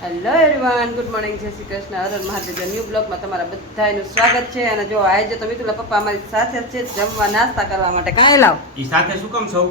Hello everyone, good morning, જય શ્રી કૃષ્ણ, હર Mahadev. New બ્લોગમાં તમારા બધાનું સ્વાગત છે. અને જો આજે તો મિતુલા પપ્પા અમારી સાથે છે જમવા નાસ્તા કરવા માટે. કાંઈ લાવ ઈ સાથે શું કામ સૌ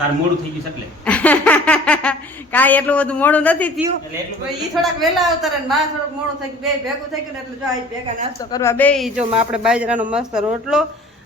તાર મોડું થઈ ગયું એટલે કાંઈ એટલું બધું મોડું નથી થયું. એટલે એટલું ઈ થોડાક વહેલા આવતા ને માં થોડુંક મોડું થઈ ગયું, બે ભેગું થઈ ગયું ને એટલે જો આજ ભેગા નાસ્તો કરવા બે. જો આપણે બાજરાનો મસ્ત રોટલો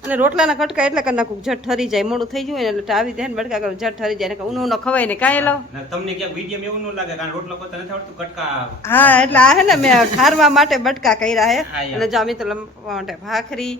અને રોટલાના કટકા એટલે કરી નાખું, ઝટ ઠરી જાય. મોડું થઈ ગયું ને એટલે આવી દે ને બટકા કરું, ઝટ ઠરી જાય ને ઊનું ન ખવાય ને. કાંઈ લાવ તમને ક્યાંક વિડીયો એવું ન લાગે કારણ રોટલો પોતા નથી આવડતું કટકા. હા, એટલે આ હે ને મેં ઠારવા માટે બટકા કર્યા હે. અને જો અમે તો માટે ભાખરી.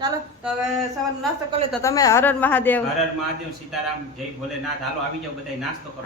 ચાલો તો હવે સવારનો નાસ્તો કરી લે. તો તમે હર હર મહાદેવ. હર હર મહાદેવ, સીતારામ, જય ભોલેનાથ. હાલો આવી જાવ બધા નાસ્તો કરો,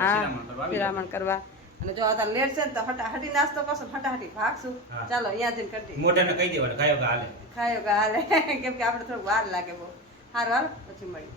શિરામણ કરવા. અને જો આ લેટ છે ને તો હટાહટી નાસ્તો કરશો, હટાહટી ભાગશું. ચાલો અહીંયાથી કરતી મોઢાને કહી દેવાનું ખાયો કે હાલે, ખાયો કે હાલે. કેમ કે આપણે થોડું વાર લાગે બહુ. હારું હાલ પછી મળી.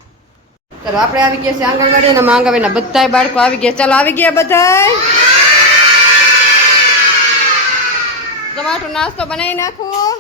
ચાલો આપણે આવી ગયા છે આંગણવાડી અને આંગણવાડીના બધાય બાળકો આવી ગયા. ચાલો આવી ગયા બધાય. ટમાટો નાસ્તો બનાવી નાખું.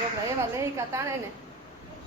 છોકરા એવા લઈ કા તાણે ને.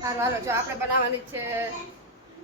હારું હાલો, જો આપણે બનાવવાની છે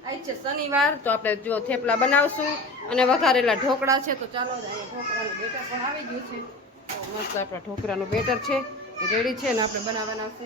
આજ છે શનિવાર, તો આપણે જો થેપલા બનાવશું અને વઘારેલા ઢોકળા છે. તો ચાલો અહીંયા ઢોકળાનું બેટર પણ આવી ગયું છે. મસ્ત આપણા ઢોકળાનું બેટર છે એ રેડી છે ને આપણે બનાવવાના છે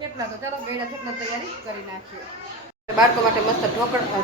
થેપલા. તો ચાલો બેડા થેપલા તૈયારી કરી નાખીએ. બાળકો માટે મસ્ત ઢોકળા.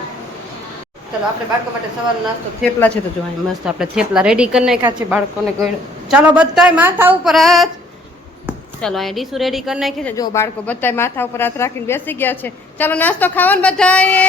ચાલો આપણે બાળકો માટે સવારનો નાસ્તો થેપલા છે. તો જો અહીં મસ્ત આપણે થેપલા રેડી કરી નાખ્યા છે બાળકોને ગળ્યો. ચાલો બધાય માથા ઉપર હાથ. ચાલો અહીંયા ડીશું રેડી કરી નાખી છે. જો બાળકો બધાય માથા ઉપર હાથ રાખીને બેસી ગયા છે. ચાલો નાસ્તો ખાવાનો બધાએ.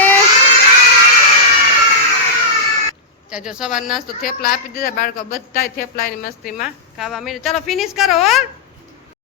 જો સવાર નાસ્તો થેપલા આપી દીધા, બાળકો બધાય થેપલાની મસ્તીમાં ખાવા માંડ્યા. ચાલો ફિનિશ કરો હો.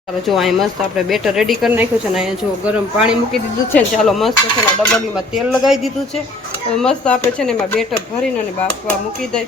ચાલો જો અહીં મસ્ત આપણે બેટર રેડી કરી નાખ્યું છે ને અહીંયા જો ગરમ પાણી મૂકી દીધું છે. ચાલો મસ્ત છે ને ડબલીમાં તેલ લગાવી દીધું છે. હવે મસ્ત આપણે છે ને એમાં બેટર ભરીને અને બાફવા મૂકી દઈ.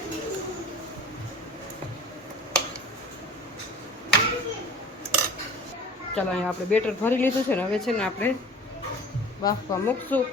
ચાલો અહીંયા આપણે બેટર ભરી લીધું છે ને હવે છે ને આપણે બાફવા મૂકશું.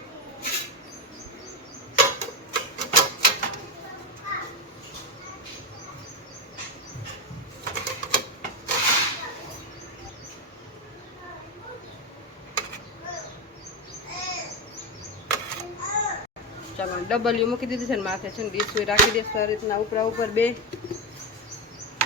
ચાલો ડબલ્યુ મૂકી દીધું છે ને માથે છે ને ડીશ રાખી દેશું આ રીતના ઉપરા ઉપર બે.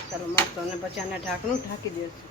ચાલો મસ્ત અને પછી આને ઢાંકણું ઢાંકી દેશું.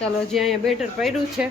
ચાલો હજી અહીંયા બેટર પડ્યું છે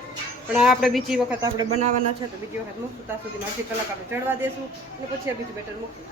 પણ આપણે બીજી વખત આપણે બનાવવાના છે તો બીજી વખત મૂકશું. ત્યાં સુધી અડધી કલાક આપણે ચડવા દેશું અને પછી બીજું બેટર મૂકશું.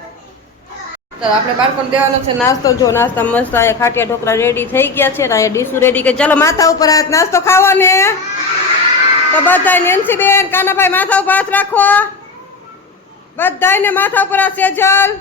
ચાલો આપણે બાળકોને દેવાનો છે નાસ્તો. જો નાસ્તા મસ્ત અહીંયા ખાટિયા ઢોકળા રેડી થઈ ગયા છે. અહીંયા ડીશું રેડી કરી. ચાલો માથા ઉપર હાથ. નાસ્તો ખાવો ને તો બધાય નેન્સી બેન, કાનાભાઈ માથા ઉપર હાથ રાખો. બધાયને માથા ઉપર હાથ. સેજલ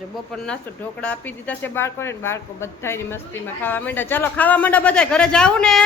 જો બપોર નાસ્તો ઢોકળા આપી દીધા છે બાળકોને. બાળકો બધાયની મસ્તીમાં ખાવા માંડ્યા. ચાલો ખાવા માંડો બધા, ઘરે જાવું ને.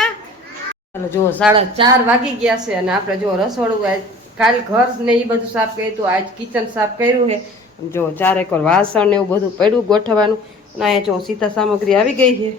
ચાલો જો 4:30 વાગી ગયા છે અને આપણે જો રસોડું કાલ ઘર ને એ બધું સાફ કર્યું હતું, આજ કિચન સાફ કર્યું છે. જો 4 એકર વાસણ ને એવું બધું પડ્યું ગોઠવવાનું. અને અહીંયા જો સીધા સામગ્રી આવી ગઈ છે.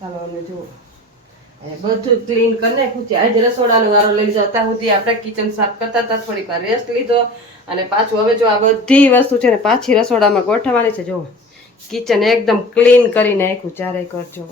ચાલો અમે જો બધું ક્લીન કરી નાખ્યું છે. આજે રસોડાનો વારો લઈ લીધો. અત્યાર સુધી આપણે કિચન સાફ કરતા હતા, થોડીક વાર રેસ્ટ લીધો અને પાછું હવે જો આ બધી વસ્તુ છે ને પાછી રસોડામાં ગોઠવવાની છે. જો કિચન એકદમ ક્લીન કરી નાખ્યું. 4 એકર જો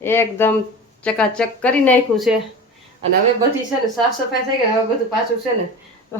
એકદમ ચકાચક કરી નાખ્યું છે. અને હવે બધી છે ને સાફ સફાઈ થઈ ગઈ. હવે બધું પાછું છે ને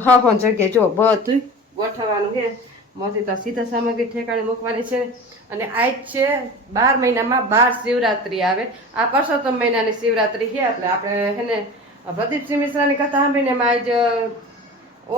હા જગ્યાએ જો બધું ગોઠવવાનું છે. મોથી તો સીધા સામગ્રી ઠેકાણે મૂકવાની છે. અને આજ છે 12 મહિનામાં 12 શિવરાત્રી આવે. આ પરસોત્તમ મહિનાની શિવરાત્રી છે એટલે આપણે છે ને પ્રદીપસિંહ મિશ્રાની કથા સાંભળીને એમાં આજ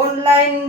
ઓનલાઈન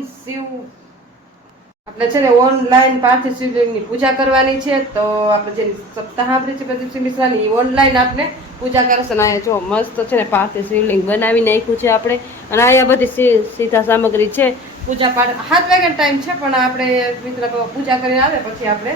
આપણે છે ને ઓનલાઈન પાર્થિવ શિવલિંગની પૂજા કરવાની છે. તો આપણે જે સપ્તાહ સાંભળી છે પ્રદીપસિંહ મિશ્રાની એ ઓનલાઈન આપણે પૂજા કરશે. અને અહીંયા જો મસ્ત છે ને પાર્થિવ શિવલિંગ બનાવી નાખ્યું છે આપણે. અને અહીંયા બધી સીધા સામગ્રી છે. પૂજા પાઠ 7 વાગ્યાનો ટાઈમ છે પણ આપણે મિત્ર પૂજા કરીને આવે પછી આપણે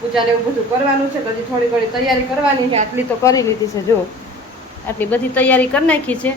પૂજાને એવું બધું કરવાનું છે. તો હજી થોડી ઘણી તૈયારી કરવાની છે. આટલી તો કરી લીધી છે. જો આટલી બધી તૈયારી કરી નાખી છે.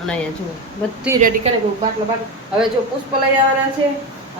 અને અહીંયા જો બધી રેડી કરે બાટલા. હવે જો પુષ્પ લઈ આવવાના છે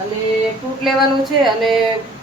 અને ફ્રૂટ લેવાનું છે અને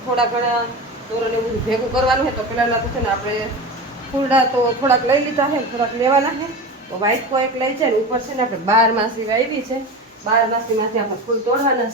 થોડા ઘણા તોરણ એવું બધું ભેગું કરવાનું છે. તો પહેલાં તો છે ને આપણે ફૂલડા તો થોડાક લઈ લીધા છે, થોડાક લેવાના છે. તો વ્હાઈટ કો એક લઈ છે ને ઉપર છે ને આપણે 12 માસી વાવી છે. 12 માસીમાંથી આપણે ફૂલ તોડવાના.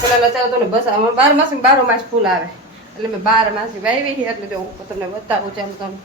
પેલા અત્યારે તો બસ 12 માસી 12 માસ ફૂલ આવે એટલે મેં 12 માસી વાવી છે. એટલે જો તમને બતાવું ચાલો તમે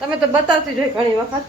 તમે તો બતાવતી જ હોય ઘણી વખત,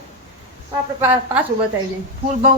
આપણે પાછું બતાવી દઈએ. ફૂલ બહુ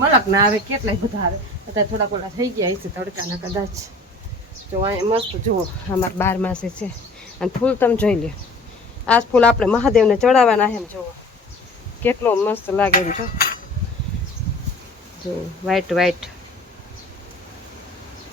મલક ના આવે, કેટલાય બધા આવે. અત્યારે થોડા થોડા થઈ ગયા હશે તડકાના કદાચ. જો અહીંયા મસ્ત જુઓ, અમારે 12 માસે છે. અને ફૂલ તમે જોઈ લો, આ ફૂલ આપણે મહાદેવને ચડાવવાના એમ જુઓ, કેટલો મસ્ત લાગે એમ. જો વ્હાઈટ વ્હાઈટ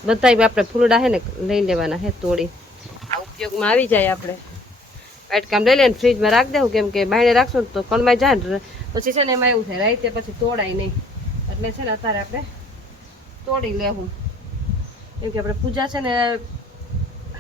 બધાય આપણે ફૂલડા છે ને લઈ લેવાના છે તોડી, આ ઉપયોગમાં આવી જાય. આપણે વ્હાઈટ કામ લઈ લઈને ફ્રીજમાં રાખી દેવું, કેમ કે બાયણે રાખશું ને તો કણમાં જાય ને પછી છે ને એમાં એવું થાય રાઈતે પછી તોડાય નહીં. એટલે છે ને અત્યારે આપણે તોડી લેવું, કેમ કે આપણે પૂજા છે ને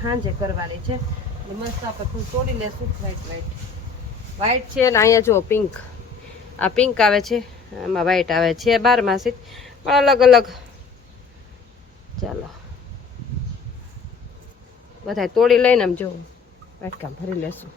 સાંજે કરવાની છે. મસ્ત આપણે ફૂલ તોડી લેશું. વ્હાઈટ છે ને અહીંયા જુઓ પિંક, આ પિંક આવે છે, આમાં વ્હાઈટ આવે છે. 12 માસી પણ અલગ અલગ. ચાલો બધા તોડી લઈને આમ જો વાટકામ ભરી લેશું.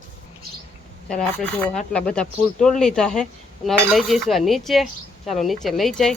ચાલો આપણે જો આટલા બધા ફૂલ તોડી લીધા છે અને હવે લઈ જઈશું આ નીચે. ચાલો નીચે લઈ જાય.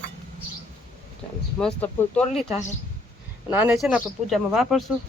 ચાલો મસ્ત ફૂલ તોડી લીધા છે અને આને છે ને આપણે પૂજામાં વાપરશું.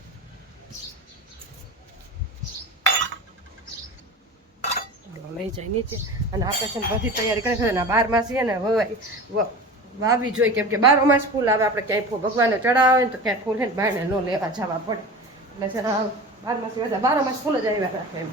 ચાલો લઈ જાય નીચે. અને આપણે છે ને બધી તૈયારી કરી છે ને 12 માસી છે ને વાવી જોઈએ, કેમ કે 12 માસ ફૂલ આવે. આપણે ક્યાંય ફૂલ ભગવાનને ચડાવે ને તો ક્યાંય ફૂલ છે ને બાયણે ન લેવા જવા પડે. એટલે છે ને 12 માસ બધા 12 માસ ફૂલ જ આવ્યા રાખે એમ.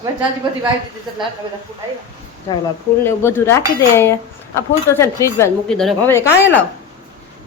હવે જાજી બધી વાવી દીધી એટલે આટલા બધા ફૂલ આવ્યા. ચાલો ફૂલ ને એવું બધું રાખી દે અહીંયા. આ ફૂલ તો છે ને ફ્રીજમાં જ મૂકી દો. હવે કાંઈ લાવ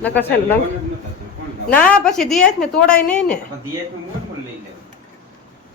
નકર છે ને ના પછી દિયાત ને તોડાય નહીં ને.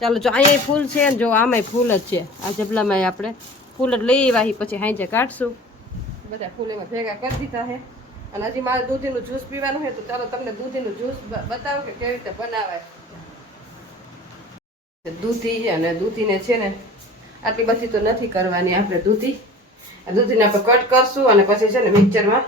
ચાલો જો અહીંયા ફૂલ છે ને, જો આમાંય ફૂલ જ છે. આ જબલામાં આપણે ફૂલ જ લઈ વાહી પછી હાંજે કાઢશું. બધા ફૂલ એમાં ભેગા કરી દીધા છે. અને હજી મારે દૂધીનું જ્યુસ પીવાનું છે, તો ચાલો તમને દૂધીનું જ્યુસ બતાવો કે કેવી રીતે બનાવાય. દૂધી અને દૂધીને છે ને આટલી બધી તો નથી કરવાની આપણે. દૂધીને આપણે કટ કરશું અને પછી છે ને મિક્સરમાં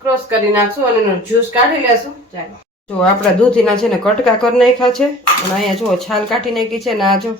ક્રોસ કરી નાખશું અને એનો જ્યુસ કાઢી લેશું. ચાલો જો આપણા દૂધીના છે ને કટકા કરી નાખ્યા છે અને અહીંયા જુઓ છાલ કાઢી નાખી છે. ને આ જો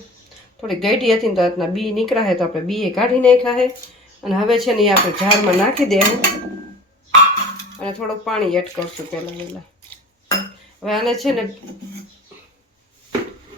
થોડી ગઈટી હતી ને તો આટલા બી નીકળ્યા છે, તો આપણે બી કાઢી નાખ્યા છે. અને હવે છે ને એ આપણે જારમાં નાખી દેવું અને થોડુંક પાણી એડ કરશું પહેલાં. હવે આને છે ને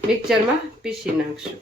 મિક્સરમાં પીસી નાખશું.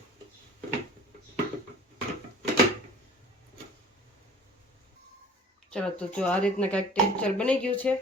ચલો તો જો આ રીતના કાંઈક ટેક્સચર બની ગયું છે.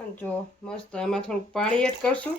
અને જો મસ્ત આમાં થોડુંક પાણી એડ કરશું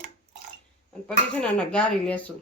અને પછી છે ને આને ગાળી લેશું.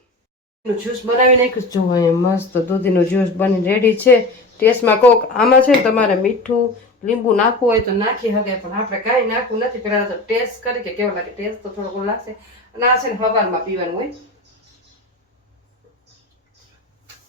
જ્યુસ બનાવી નાખ્યું. જો અહીંયા મસ્ત દૂધીનું જ્યુસ બની રેડી છે. ટેસ્ટમાં કોક આમાં છે ને તમારે મીઠું લીંબુ નાખવું હોય તો નાખી શકે, પણ આપણે કાંઈ નાખવું નથી. પહેલાં તો ટેસ્ટ કરી કે કેવો લાગે. ટેસ્ટ તો થોડોક લાગશે. અને આ છે ને સવારમાં પીવાનું હોય,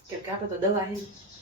કેમ કે આપણે તો દવા હે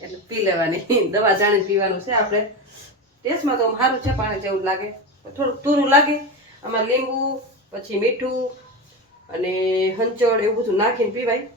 એટલે પી લેવાની. દવા જાણીને પીવાનું છે આપણે. ટેસ્ટમાં તો સારું છે, પાણી જેવું લાગે, થોડુંક તુરું લાગે. આમાં લીંબુ પછી મીઠું અને હંચળ એવું બધું નાખીને પીવાય.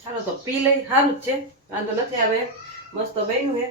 ચાલો તો પી લઈ. સારું જ છે, વાંધો નથી આવે. મસ્ત બન્યું છે.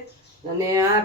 અને આ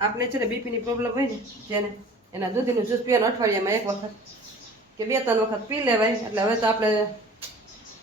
આપણે છે ને બીપીની પ્રોબ્લેમ હોય ને જેને, એના દૂધીનું જ્યુસ પીવાનું અઠવાડિયામાં 1 વખત કે 2-3 વખત પી લેવાય. એટલે હવે તો આપણે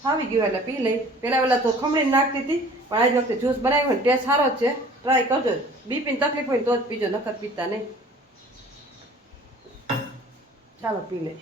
આવી ગયું એટલે પી લઈ. પહેલાં તો ખમણીને નાખતી હતી, પણ આજ વખતે જ્યુસ બનાવ્યું હોય ટેસ્ટ સારો જ છે. ટ્રાય કરજો. બીપીની તકલીફ હોય તો જ પીજો, નકર પીતા નહીં. ચાલો પી લઈ.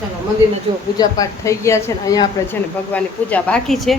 ચાલો મંદિરમાં જો પૂજા પાઠ થઈ ગયા છે ને અહીંયા આપણે છે ને ભગવાનની પૂજા બાકી છે.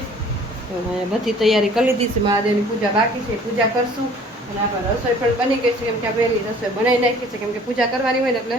તો અહીંયા બધી તૈયારી કરી લીધી છે. મહાદેવની પૂજા બાકી છે, પૂજા કરશું. અને આપણે રસોઈ પણ બની ગઈ છે, કેમ કે વહેલી રસોઈ બનાવી નાખી છે. કેમ કે પૂજા કરવાની હોય ને એટલે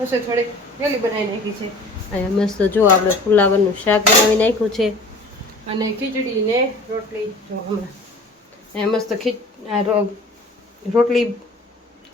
રસોઈ થોડીક વહેલી બનાવી નાખી છે. અહીંયા મસ્ત જો આપણે ફુલાવરનું શાક બનાવી નાખ્યું છે અને ખીચડી ને રોટલી. જો હમણાં અહીંયા મસ્ત રોટલી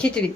ખીચડી,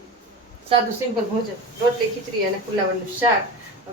સાદું સિમ્પલ ભોજન. રોટલી ખીચડી અને ફુલાવરનું શાક.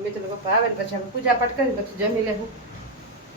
મિત્રો પપ્પા આવે ને પછી આપણે પૂજા પાઠ કરી પછી જમી લેવું.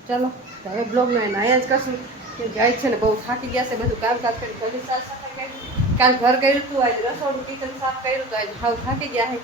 ચાલો હવે બ્લોગનો એને અહીંયા જ કરશું, કેમ કે આજ છે ને બહુ થાકી ગયા છે. બધું કામકાજ કરી, ઘરની સાફ સફાઈ કરી, કાલ ઘર કર્યું હતું, આજે રસોડું કિચન સાફ કર્યું, તો આજે હાવ થાકી ગયા છે.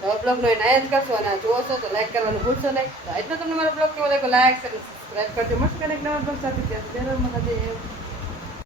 તો હવે બ્લોગનો એને અહીંયા જ કરશું. અને જોવો છો તો લાઈક કરવાનું ભૂલશો નહીં. તો એટલો તમને મારો બ્લોગ કેવો લાગ્યો, લાઈક સબસ્ક્રાઈબ કરજો. મસ્ત કનેક્ટ નવા બ્લોગ સાથે.